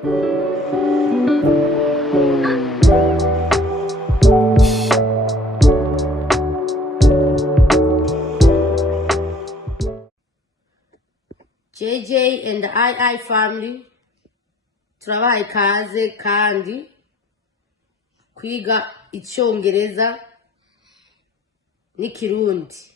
JJ and the II family turabahaye ikaze kandi kwiga icyongereza n'ikirundi.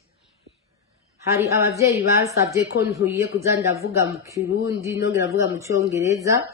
Hari abavyeyi bansabye ko ntuye kuza ndavuga mu kirundi nongera avuga mu cyongereza.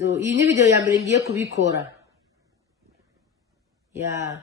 So iyi ni video ya mbere ngiye kubikora. Yeah.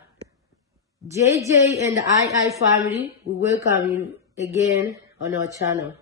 JJ and the II family, we welcome you again on our channel.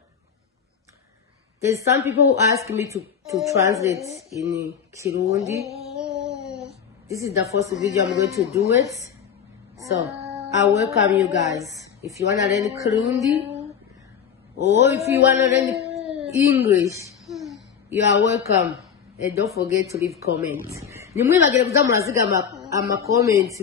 There's some people who ask me to translate in Kirundi. This is the first video I'm going to do it. So I welcome you guys. If you want to learn Kirundi or if you want to learn English, you are welcome. And don't forget to leave comments. Nimwibagire kuza muraziga ama comments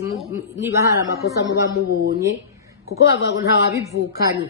niba hari amakosa muba mubonye kuko bavuga ngo nta wabivukanye.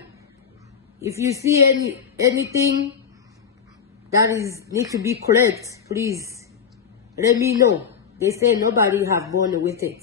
If you see anything that need to be correct, please let me know. They say nobody have born with it,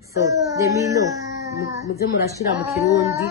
so let me know. Muze murashira mu kirundi,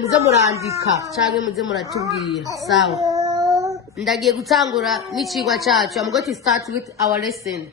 muze murandika canke muze muratubwira. Sawa, ndagiye gutangura n'icigwa cyacu. I'm going to start with our lesson.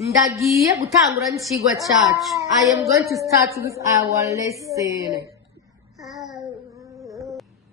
Ndagiye gutangura n'icigwa cyacu. I am going to start with our lesson.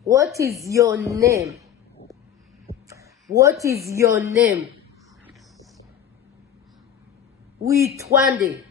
What is your name? What is your name? Witwande.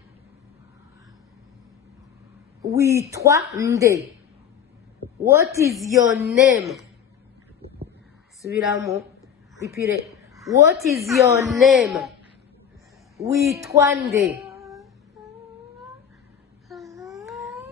Witwande. What is your name? Subiramo. Repeat it. What is your name? Witwande.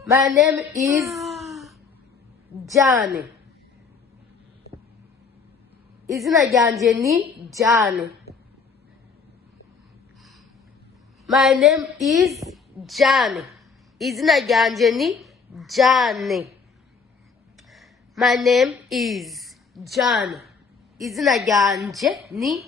My name is Johnny. Izina ryanje ni Johnny. My name is Johnny. Izina ryanje ni Johnny. My name is Johnny. Izina ryanje ni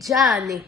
Johnny.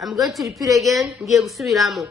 I'm going to repeat again. Ngiye gusubiramo.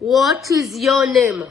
What is your name?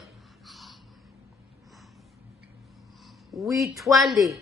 Witwande.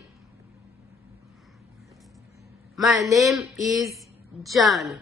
My name is Johnny.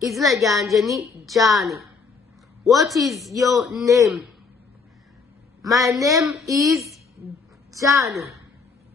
Izina ryanje ni Johnny. What is your name? My name is Johnny.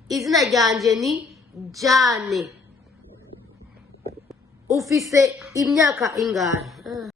Izina ryanje ni Johnny. Ufise imyaka ingahe?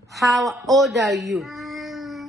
How old are you?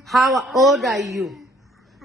How old are you?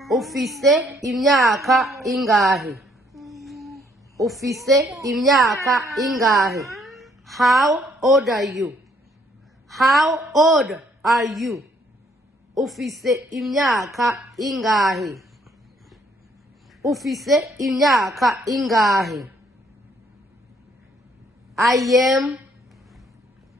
Ufise imyaka ingahe? Ufise imyaka ingahe? How old are you? How old are you? Ufise imyaka ingahe? Ufise imyaka ingahe? I am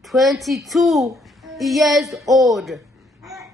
22 years old.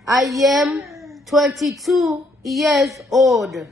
I am 22 years old.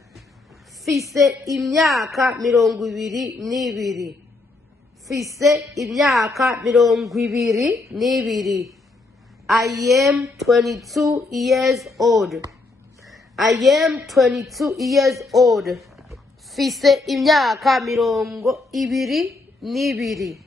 Fise imyaka 22. Fise imyaka 22. I am 22 years old. I am 22 years old. Fise imyaka 22.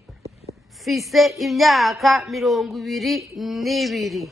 Fise imyaka 22.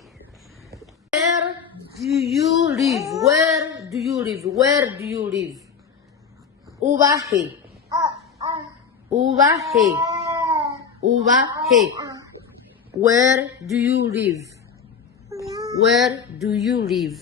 Where do you live? Where do you live? Where do you live? Ubahe. Ubahe. Ubahe. Where do you live? Where do you live?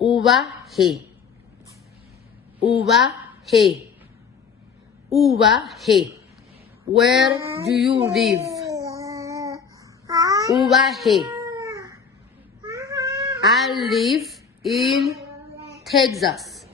Ubahe. Ubahe. Ubahe. Where do you live? Ubahe. I live in Texas.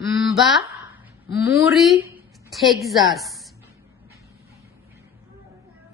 Mba muri Texas.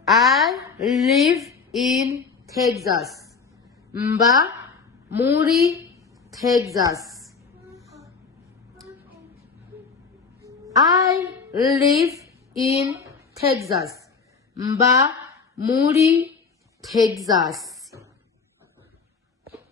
I live in Texas. Mba muri Texas. I live in Texas. Mba muri Texas.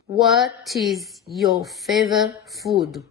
What is your favorite food?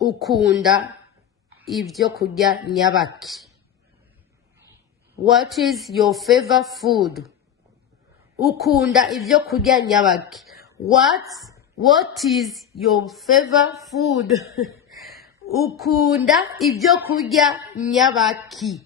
Ukunda ibyo kurya nyabaki. What is your favorite food? Ukunda ibyo kurya nyabaki. What is your favorite food? Ukunda ibyo kurya nyabaki.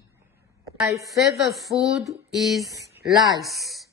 My favorite food is rice.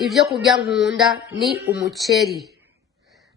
Ibyo kurya nkunda ni umuceri.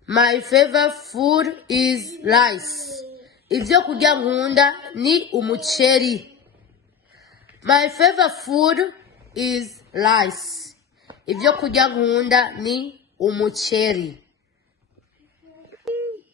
My favorite food is rice. Ibyo kurya nkunda ni umuceri. My favorite food is rice. Ibyo kurya nkunda ni umuceri.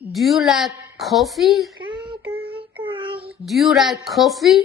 Do you like coffee? Do you like coffee?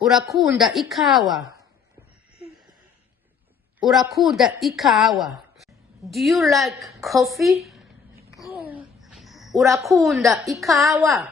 Urakunda ikawa? Urakunda ikawa? Do you like coffee? Urakunda ikawa?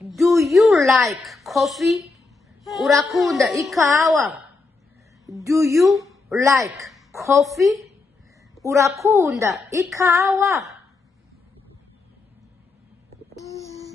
Do you like coffee? Urakunda ikawa? Do you like coffee? Urakunda ikawa?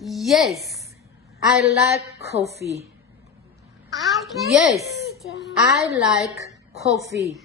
Yes, I like coffee. Yes, I like coffee.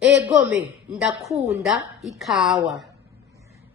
Egome ndakunda ikawa.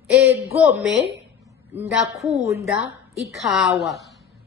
Egome ndakunda ikawa.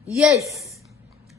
Yes,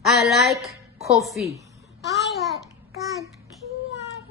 I like coffee.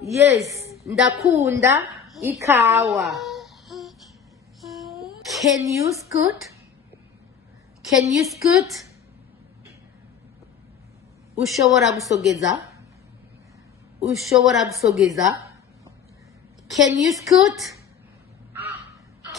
Yes, ndakunda ikawa. Can you scoot? Can you scoot? Ushobora gusogeza? Ushobora gusogeza? Can you scoot?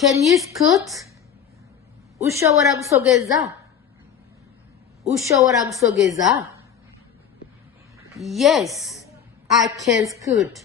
Can you scoot? Ushobora gusogeza? Ushobora gusogeza? Yes, I can scoot.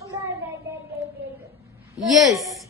Yes,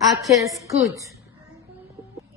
I can scoot.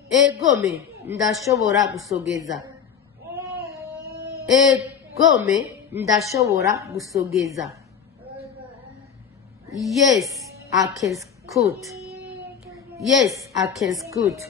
Egome ndashobora gusogeza. Egome ndashobora gusogeza. Yes, I can scoot. Yes, I can scoot.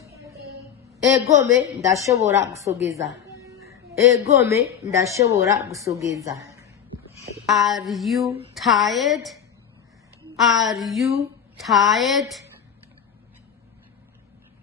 Egome ndashobora gusogeza. Egome ndashobora gusogeza. Are you tired? Are you tired?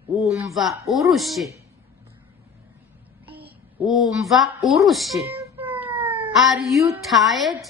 Wumva urushe. Wumva urushe. Are you tired?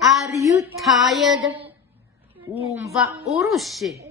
Are you tired? Wumva urushe.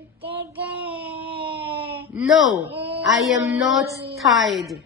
No, I am not tired.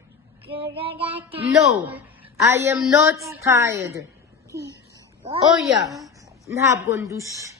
No, I am not tired. Oya, ntabwo ndushe.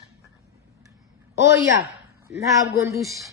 Oya, ntabwo ndushe.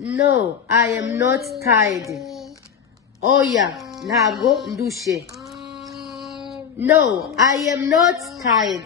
No, I am not tired. Oya, ntabwo ndushe. No, I am not tired.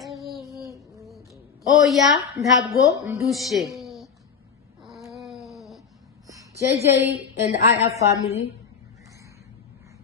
Oya, ntabwo ndushe. JJ and I are family.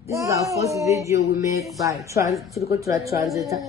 This is our first video we make by translator.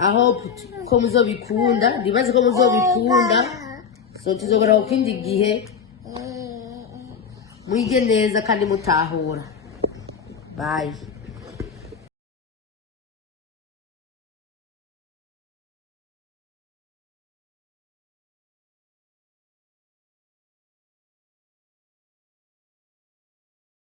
I hope ko muzobikunda. Ndibaze ko muzobikunda. So tuzogora ukindi gihe. Mwige neza kandi mutahura. Bye.